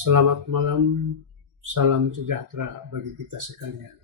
Selamat malam, salam sejahtera bagi kita sekalian.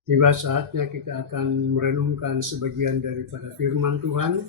Tiba saatnya kita akan merenungkan sebagian daripada firman Tuhan,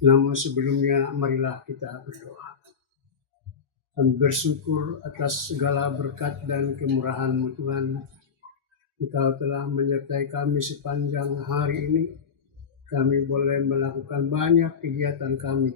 namun sebelumnya marilah kita berdoa. Kami bersyukur atas segala berkat dan kemurahan-Mu Tuhan. Engkau telah menyertai kami sepanjang hari ini. Kami boleh melakukan banyak kegiatan kami,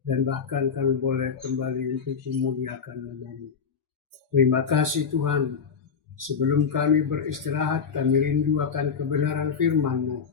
dan bahkan kami boleh kembali untuk memuliakan nama-Mu. Terima kasih Tuhan. Sebelum kami beristirahat, kami rindu akan kebenaran firman-Mu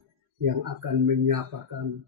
yang akan menyapa kami.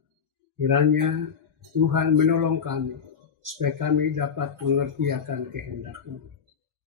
Kiranya Tuhan menolong kami, supaya kami dapat mengerti akan kehendak-Mu.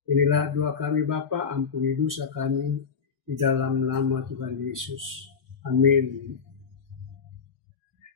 Inilah doa kami Bapa, ampuni dosa kami di dalam nama Tuhan Yesus. Amin.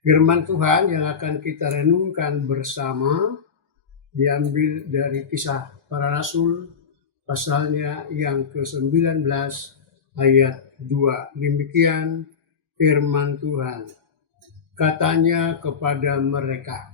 Firman Tuhan yang akan kita renungkan bersama diambil dari Kisah Para Rasul pasalnya yang ke-19 ayat 2. Demikian firman Tuhan. Katanya kepada mereka,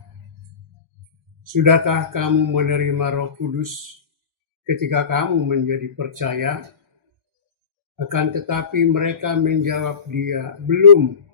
"Sudahkah kamu menerima Roh Kudus ketika kamu menjadi percaya?" Akan tetapi mereka menjawab dia, "Belum.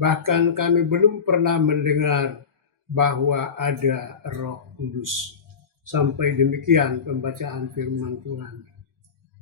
Bahkan kami belum pernah mendengar bahwa ada Roh Kudus." Sampai demikian pembacaan firman Tuhan.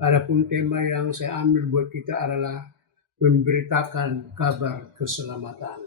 Adapun tema yang saya ambil buat kita adalah memberitakan kabar keselamatan.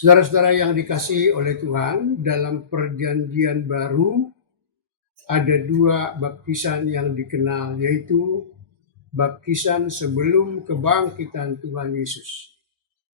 Saudara-saudara yang dikasihi oleh Tuhan, dalam Perjanjian Baru ada dua baptisan yang dikenal, yaitu baptisan sebelum kebangkitan Tuhan Yesus,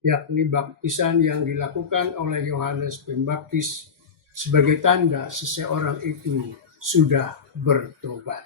yakni baptisan yang dilakukan oleh Yohanes Pembaptis sebagai tanda seseorang itu sudah bertobat.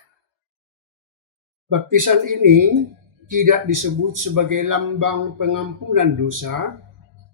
Baptisan ini tidak disebut sebagai lambang pengampunan dosa,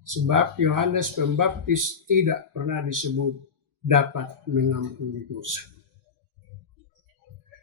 sebab Yohanes Pembaptis tidak pernah disebut dapat mengampuni dosa.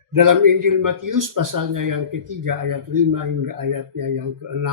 Dalam Injil Matius pasalnya yang ketiga ayat 5 hingga ayatnya yang ke-6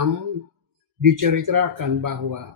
diceritakan bahwa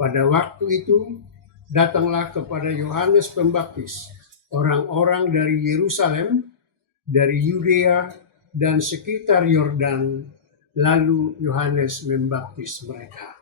pada waktu itu datanglah kepada Yohanes Pembaptis orang-orang dari Yerusalem, dari Yudea dan sekitar Yordan, lalu Yohanes membaptis mereka.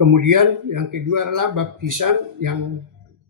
Kemudian yang kedua adalah baptisan yang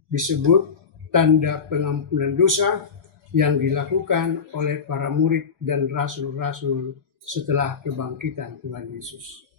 disebut tanda pengampunan dosa yang dilakukan oleh para murid dan rasul-rasul setelah kebangkitan Tuhan Yesus.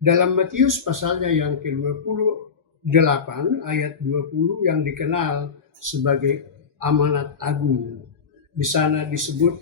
Dalam Matius pasalnya yang ke-28 ayat 20 yang dikenal sebagai amanat agung. Di sana disebut,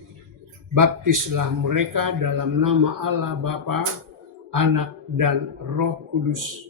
"Baptislah mereka dalam nama Allah Bapa, Anak dan Roh Kudus,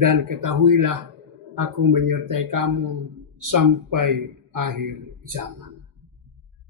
dan ketahuilah aku menyertai kamu sampai akhir zaman."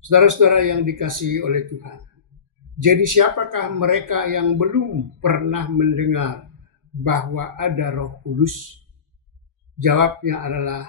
Saudara-saudara yang dikasihi oleh Tuhan, jadi siapakah mereka yang belum pernah mendengar bahwa ada Roh Kudus? Jawabnya adalah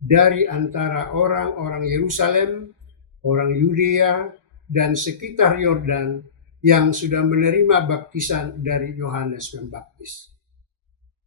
dari antara orang-orang Yerusalem, orang Yudea, dan sekitar Yordan yang sudah menerima baptisan dari Yohanes Pembaptis.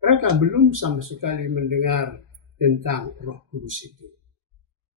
Mereka belum sama sekali mendengar tentang Roh Kudus itu.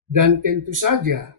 Dan tentu saja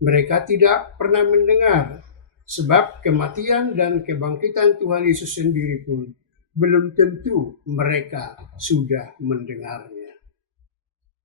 mereka tidak pernah mendengar, sebab kematian dan kebangkitan Tuhan Yesus sendiri pun belum tentu mereka sudah mendengarnya.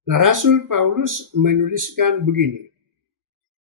Nah, Rasul Paulus menuliskan begini,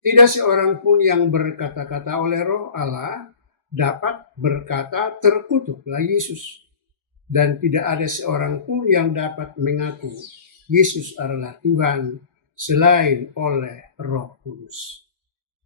"Tidak seorang pun yang berkata-kata oleh Roh Allah dapat berkata terkutuklah Yesus. Dan tidak ada seorang pun yang dapat mengaku Yesus adalah Tuhan selain oleh Roh Kudus."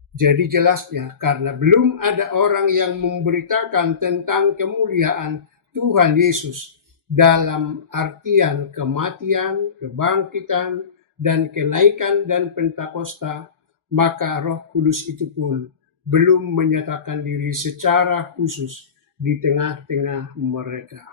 Jadi jelasnya karena belum ada orang yang memberitakan tentang kemuliaan Tuhan Yesus dalam artian kematian, kebangkitan, dan kenaikan dan Pentakosta, maka Roh Kudus itu pun belum menyatakan diri secara khusus di tengah-tengah mereka.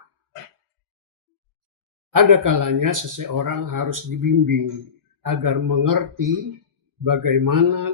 Ada kalanya seseorang harus dibimbing agar mengerti bagaimana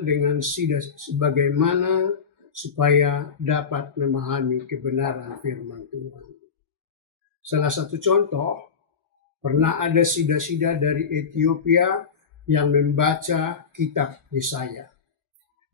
supaya dapat memahami kebenaran firman Tuhan. Salah satu contoh Pernah ada sida-sida dari Ethiopia yang membaca kitab Yesaya.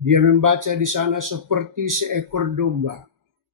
Dia membaca di sana seperti seekor domba.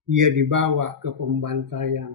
Ia dibawa ke pembantaian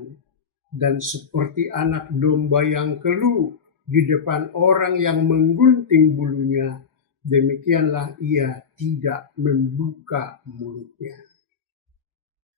dan seperti anak domba yang keluh di depan orang yang menggunting bulunya, demikianlah ia tidak membuka mulutnya.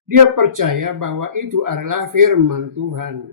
Dia percaya bahwa itu adalah firman Tuhan,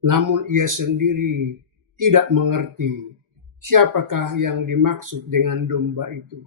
namun ia sendiri tidak mengerti siapakah yang dimaksud dengan domba itu.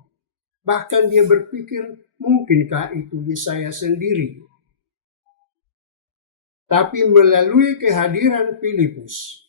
Bahkan dia berpikir, mungkinkah itu Yesaya sendiri? Tapi melalui kehadiran Filipus,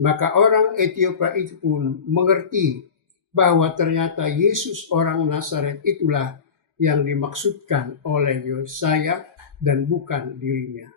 maka orang Ethiopia itu pun mengerti bahwa ternyata Yesus orang Nazaret itulah yang dimaksudkan oleh Yesaya dan bukan dirinya.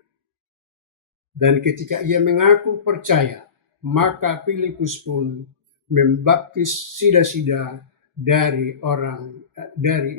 Dan ketika ia mengaku percaya, maka Filipus pun membaptis sida-sida dari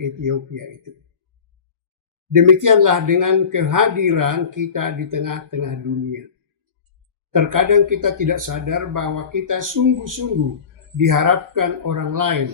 Ethiopia itu. Demikianlah dengan kehadiran kita di tengah-tengah dunia. Terkadang kita tidak sadar bahwa kita sungguh-sungguh diharapkan orang lain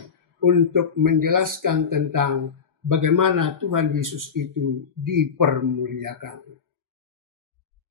untuk menjelaskan tentang bagaimana Tuhan Yesus itu dipermuliakan.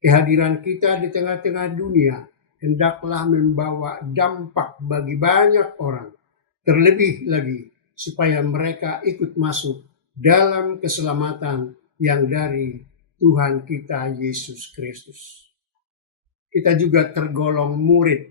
Kehadiran kita di tengah-tengah dunia hendaklah membawa dampak bagi banyak orang, terlebih lagi supaya mereka ikut masuk dalam keselamatan yang dari Tuhan kita Yesus Kristus. Kita juga tergolong murid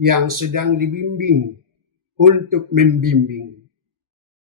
yang sedang dibimbing untuk membimbing,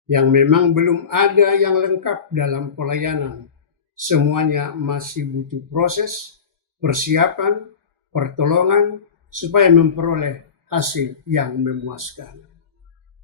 yang memang belum ada yang lengkap dalam pelayanan. Semuanya masih butuh proses, persiapan, pertolongan, supaya memperoleh hasil yang memuaskan.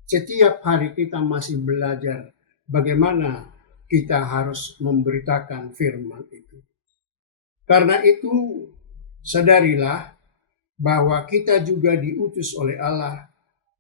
Setiap hari kita masih belajar bagaimana kita harus memberitakan firman itu. Karena itu, sadarilah bahwa kita juga diutus oleh Allah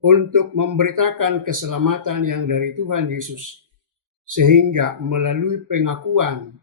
untuk memberitakan keselamatan yang dari Tuhan Yesus, sehingga melalui pengakuan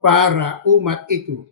para umat itu,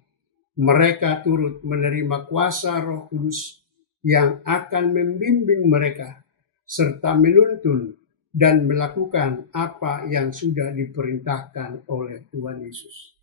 mereka turut menerima kuasa Roh Kudus yang akan membimbing mereka serta menuntun dan melakukan apa yang sudah diperintahkan oleh Tuhan Yesus.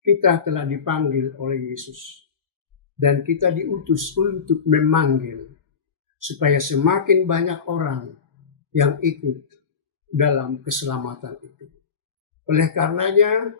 Kita telah dipanggil oleh Yesus dan kita diutus untuk memanggil supaya semakin banyak orang yang ikut dalam keselamatan itu. Oleh karenanya,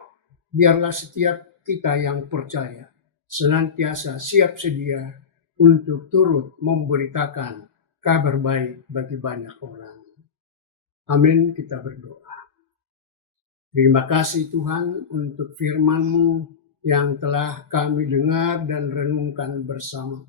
biarlah setiap kita yang percaya senantiasa siap sedia untuk turut memberitakan kabar baik bagi banyak orang. Amin, kita berdoa. Terima kasih Tuhan untuk firman-Mu yang telah kami dengar dan renungkan bersama,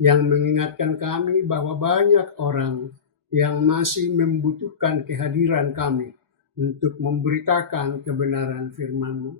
yang mengingatkan kami bahwa banyak orang yang masih membutuhkan kehadiran kami untuk memberitakan kebenaran firman-Mu.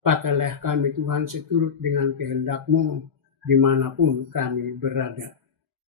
Pakailah kami Tuhan seturut dengan kehendak-Mu dimanapun kami berada.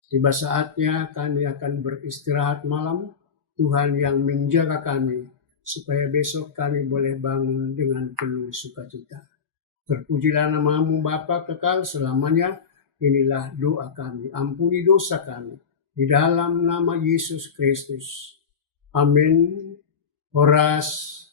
Tiba saatnya kami akan beristirahat malam, Tuhan yang menjaga kami, supaya besok kami boleh bangun dengan penuh sukacita. Terpujilah nama-Mu Bapa kekal selamanya. Inilah doa kami. Ampuni dosa kami. Di dalam nama Yesus Kristus. Amin. Horas.